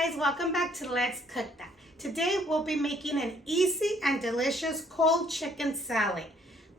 guys, welcome back to Let's Cook That. Today we'll be making an easy and delicious cold chicken salad.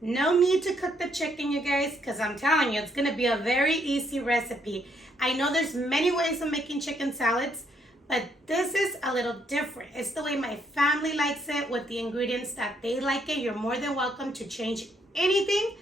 No need to cook the chicken, you guys, because I'm telling you, it's going to be a very easy recipe. I know there's many ways of making chicken salads, but this is a little different. It's the way my family likes it with the ingredients that they like it. You're more than welcome to change anything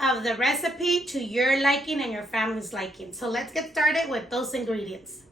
of the recipe to your liking and your family's liking. So let's get started with those ingredients.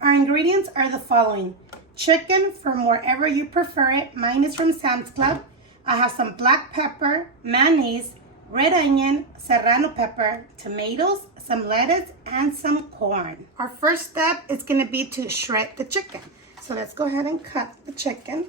Our ingredients are the following. Chicken from wherever you prefer it. Mine is from Sam's Club. I have some black pepper, mayonnaise, red onion, serrano pepper, tomatoes, some lettuce, and some corn. Our first step is going to be to shred the chicken. So let's go ahead and cut the chicken.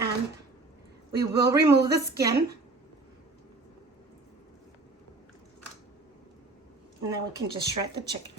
And we will remove the skin. And then we can just shred the chicken.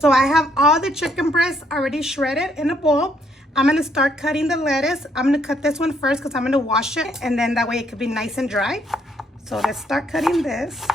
So I have all the chicken breasts already shredded in a bowl. I'm going to start cutting the lettuce. I'm going to cut this one first because I'm going to wash it. And then that way it could be nice and dry. So let's start cutting this.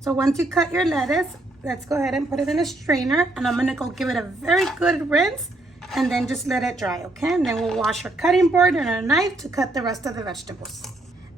So once you cut your lettuce, let's go ahead and put it in a strainer. And I'm going to go give it a very good rinse. And then just let it dry, okay? And then we'll wash our cutting board and our knife to cut the rest of the vegetables.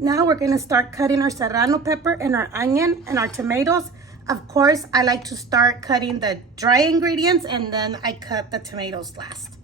Now we're going to start cutting our serrano pepper and our onion and our tomatoes. Of course, I like to start cutting the dry ingredients and then I cut the tomatoes last.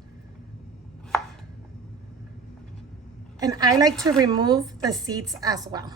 And I like to remove the seeds as well.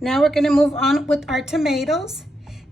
Now we're going to move on with our tomatoes.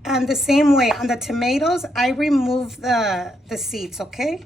And the same way, on the tomatoes, I remove the seeds, okay?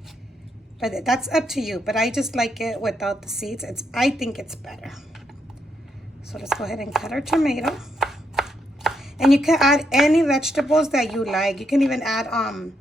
But that's up to you. But I just like it without the seeds. I think it's better. So let's go ahead and cut our tomato. And you can add any vegetables that you like. You can even add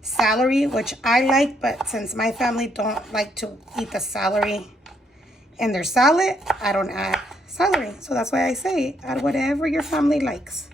celery, which I like. But since my family don't like to eat the celery in their salad, I don't add celery. So that's why I say add whatever your family likes.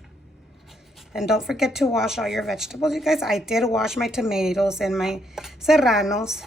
And don't forget to wash all your vegetables, you guys. I did wash my tomatoes and my serranos.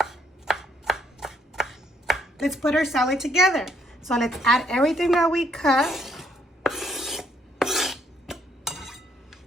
Let's put our salad together. So let's add everything that we cut.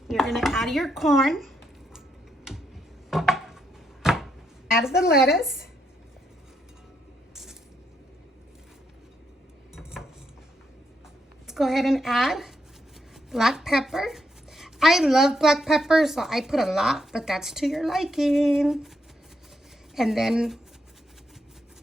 You're going to add your corn. Add the lettuce. Go ahead and add black pepper. I love black pepper, so I put a lot, but that's to your liking. And then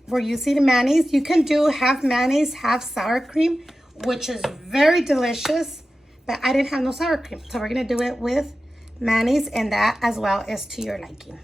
we're using mayonnaise. You can do half mayonnaise, half sour cream, which is very delicious, but I didn't have no sour cream. So we're going to do it with mayonnaise, and that as well is to your liking.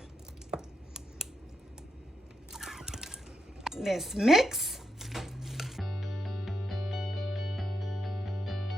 Let's mix.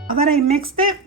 Now that I mixed it,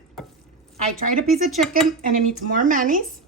I tried a piece of chicken and it needs more mayonnaise.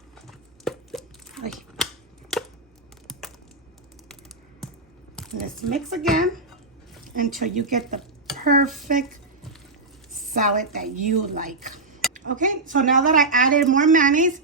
Let's mix again until you get the perfect salad that you like. Okay, so now that I added more mayonnaise,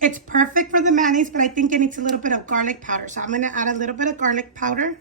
it's perfect for the mayonnaise, but I think it needs a little bit of garlic powder. So I'm going to add a little bit of garlic powder.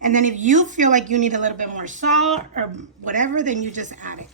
And then if you feel like you need a little bit more salt or whatever, then you just add it.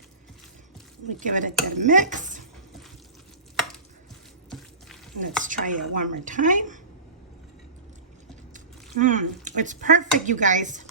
We give it a good mix. Let's try it one more time. It's perfect, you guys.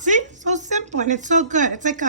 See, so simple and it's so good. It's like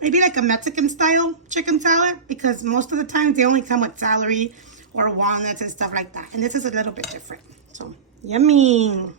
maybe like a Mexican style chicken salad, because most of the time they only come with celery or walnuts and stuff like that. And this is a little bit different. So yummy.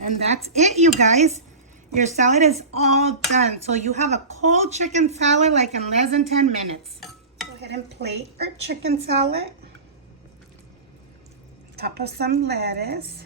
And that's it, you guys. Your salad is all done. So you have a cold chicken salad like in less than 10 minutes. Go ahead and plate our chicken salad. Top of some lettuce.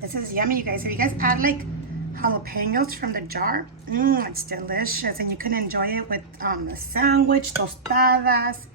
This is yummy, you guys. If you guys add like jalapenos from the jar, it's delicious. And you can enjoy it with a sandwich, tostadas,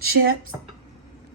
chips.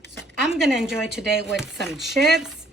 So I'm gonna enjoy today with some chips.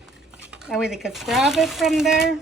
That way they could grab it from there.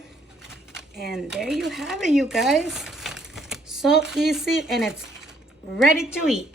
And there you have it, you guys. So easy, and it's ready to eat.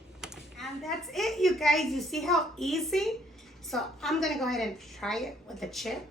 And that's it, you guys. You see how easy? So I'm gonna go ahead and try it with the chip.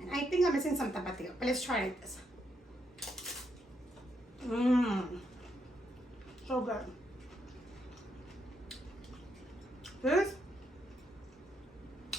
And I think I'm missing some tapatio, but let's try it this. So good. This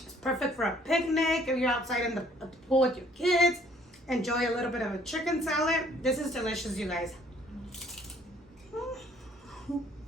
is perfect for a picnic if you're outside in the pool with your kids. Enjoy a little bit of a chicken salad. This is delicious, you guys.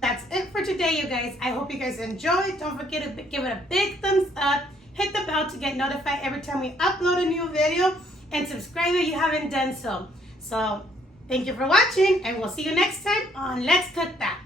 That's it for today, you guys. I hope you guys enjoyed. Don't forget to give it a big thumbs up. Hit the bell to get notified every time we upload a new video. And subscribe if you haven't done so. So, thank you for watching. And we'll see you next time on Let's Cook That.